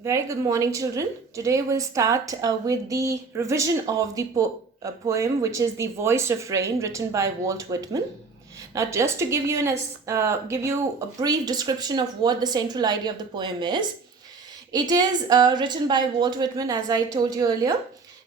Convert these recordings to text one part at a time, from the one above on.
Very good morning, children. Today we'll start with the revision of the poem, which is The Voice of Rain, written by Walt Whitman. Now, just to give you a brief description of what the central idea of the poem is, it is written by Walt Whitman, as I told you earlier,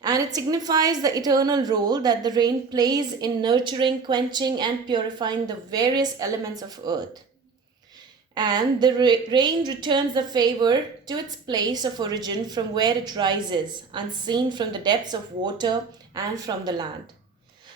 and it signifies the eternal role that the rain plays in nurturing, quenching, and purifying the various elements of earth. And the rain returns the favor to its place of origin from where it rises, unseen from the depths of water and from the land.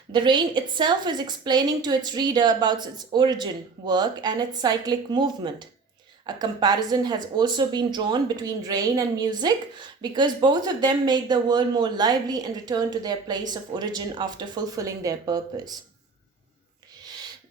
The rain itself is explaining to its reader about its origin, work, and its cyclic movement. A comparison has also been drawn between rain and music because both of them make the world more lively and return to their place of origin after fulfilling their purpose.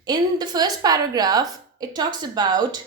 In the first paragraph, it talks about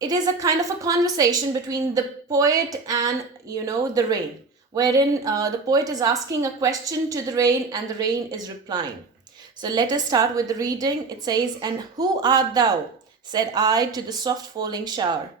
it is a kind of a conversation between the poet and the rain, wherein the poet is asking a question to the rain and the rain is replying. So let us start with the reading. It says, "And who art thou? Said I to the soft falling shower,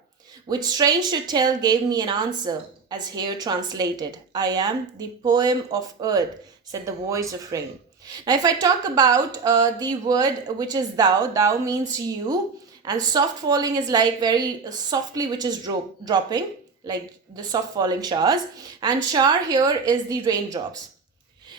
which strange to tell gave me an answer, as here translated. I am the poem of earth, said the voice of rain." Now if I talk about the word which is thou means you, and soft falling is like very softly, which is dropping, like the soft falling showers, and shower here is the raindrops.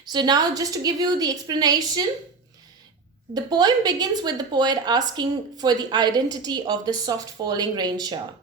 So now just to give you the explanation, the poem begins with the poet asking for the identity of the soft falling rain shower.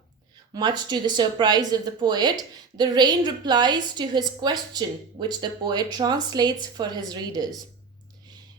Much to the surprise of the poet, the rain replies to his question, which the poet translates for his readers.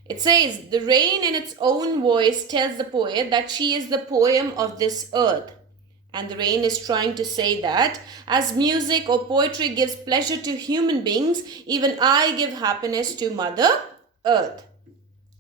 It says, the rain in its own voice tells the poet that she is the poem of this earth. And the rain is trying to say that as music or poetry gives pleasure to human beings, even I give happiness to Mother Earth.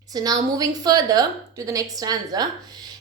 So now moving further to the next stanza.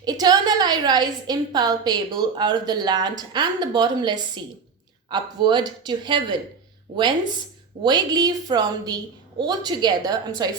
Eternal I rise impalpable out of the land and the bottomless sea, upward to heaven, whence vaguely from the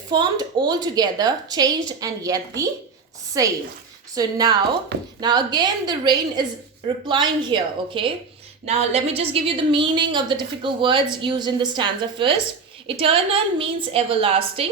formed altogether, changed and yet the same. So now again the rain is replying here, okay? Now let me just give you the meaning of the difficult words used in the stanza first. Eternal means everlasting.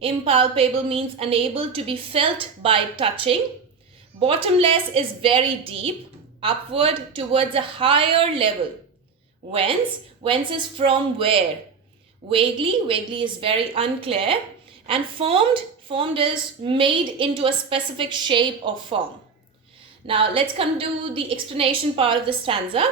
Impalpable means unable to be felt by touching. Bottomless is very deep, upward towards a higher level. Whence is from where. Vaguely is very unclear, and formed is made into a specific shape or form. Now let's come to the explanation part of the stanza.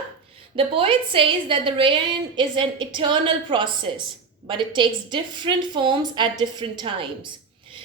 The poet says that the rain is an eternal process, but it takes different forms at different times.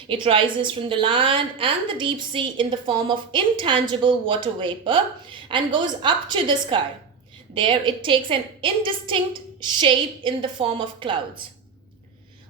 It rises from the land and the deep sea in the form of intangible water vapor and goes up to the sky. There it takes an indistinct shape in the form of clouds.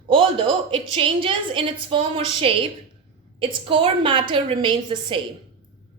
Although it changes in its form or shape, its core matter remains the same.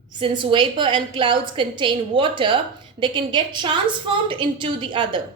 Since vapor and clouds contain water, they can get transformed into the other.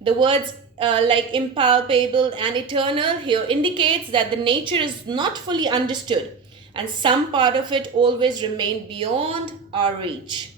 The words like impalpable and eternal here indicates that the nature is not fully understood and some part of it always remain beyond our reach.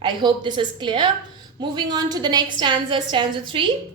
I hope this is clear. Moving on to the next stanza, stanza 3.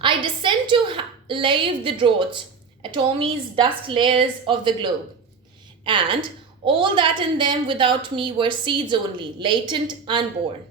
I descend to lave the draughts, atomies, dust layers of the globe, and all that in them without me were seeds only, latent, unborn.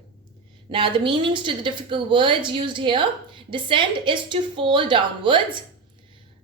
Now the meanings to the difficult words used here. Descend is to fall downwards.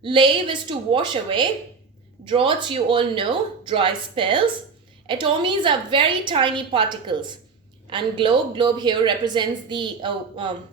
Lave is to wash away. Draughts you all know, dry spells. Atomies are very tiny particles. And globe here represents the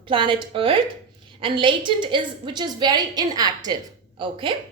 planet Earth, and latent which is very inactive. Okay,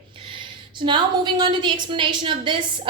so now moving on to the explanation of this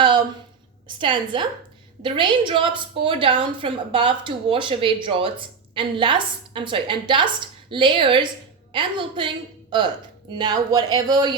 stanza. The raindrops pour down from above to wash away draughts and dust layers enveloping earth. Now whatever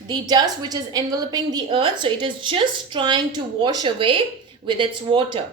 the dust which is enveloping the earth, so it is just trying to wash away with its water.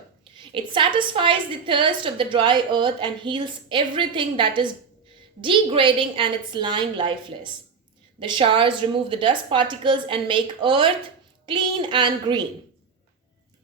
It satisfies the thirst of the dry earth and heals everything that is degrading and it's lying lifeless. The showers remove the dust particles and make earth clean and green.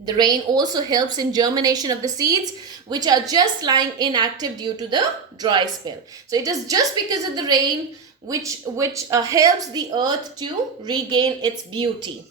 The rain also helps in germination of the seeds, which are just lying inactive due to the dry spell. So it is just because of the rain which helps the earth to regain its beauty.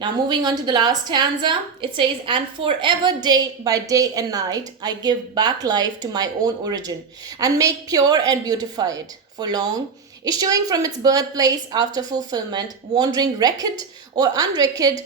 Now moving on to the last stanza, it says, "And forever day by day and night I give back life to my own origin and make pure and beautify it. For long, issuing from its birthplace after fulfillment, wandering wrecked or unwrecked,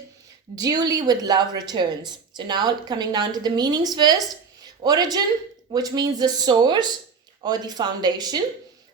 duly with love returns." So now coming down to the meanings first. Origin, which means the source or the foundation.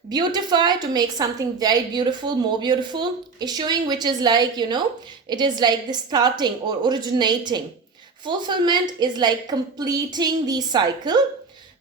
Beautify, to make something very beautiful, more beautiful. Issuing, which is like, it is like the starting or originating. Fulfillment is like completing the cycle.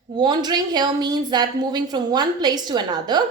Wandering here means that moving from one place to another.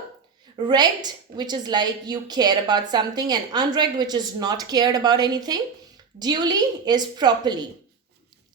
Wrecked, which is like you care about something, and unwrecked, which is not cared about anything. Duly is properly.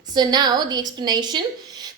So now the explanation.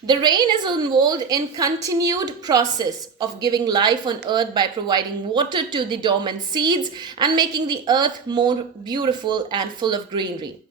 The rain is involved in continued process of giving life on earth by providing water to the dormant seeds and making the earth more beautiful and full of greenery.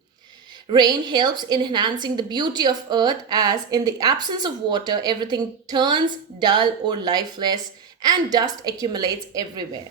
Rain helps in enhancing the beauty of earth, as in the absence of water, everything turns dull or lifeless and dust accumulates everywhere.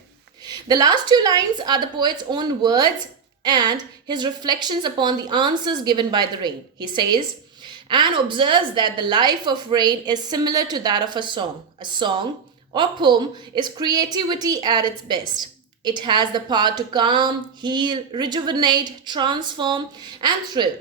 The last two lines are the poet's own words and his reflections upon the answers given by the rain. He says, and observes that the life of rain is similar to that of a song. A song or poem is creativity at its best. It has the power to calm, heal, rejuvenate, transform, and thrill.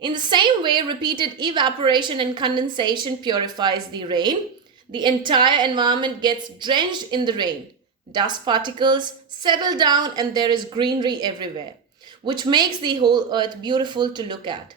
In the same way, repeated evaporation and condensation purifies the rain. The entire environment gets drenched in the rain. Dust particles settle down and there is greenery everywhere, which makes the whole earth beautiful to look at.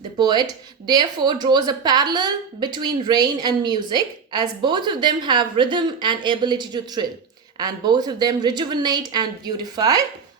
The poet therefore draws a parallel between rain and music, as both of them have rhythm and ability to thrill, and both of them rejuvenate and beautify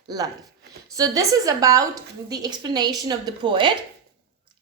life. So this is about the explanation of the poet.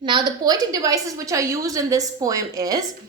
Now the poetic devices which are used in this poem is,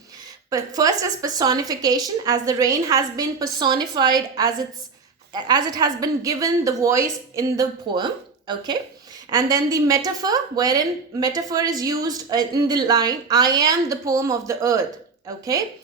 but first is personification, as the rain has been personified as it has been given the voice in the poem. Okay. And then the metaphor, wherein metaphor is used in the line, I am the poem of the earth. Okay.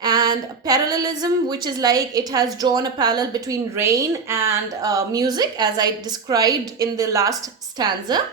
And parallelism, which is like it has drawn a parallel between rain and music, as I described in the last stanza.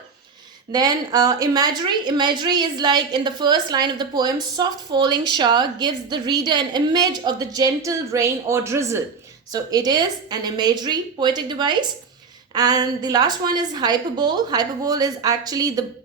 Then imagery. Imagery is like in the first line of the poem, soft falling shower gives the reader an image of the gentle rain or drizzle. So it is an imagery poetic device. And the last one is hyperbole. Hyperbole is actually the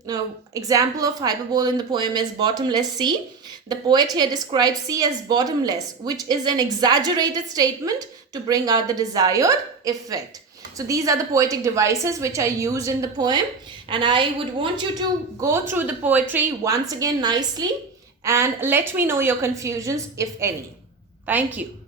example of hyperbole in the poem is bottomless sea. The poet here describes sea as bottomless, which is an exaggerated statement to bring out the desired effect. So these are the poetic devices which are used in the poem. And I would want you to go through the poetry once again nicely and let me know your confusions, if any. Thank you.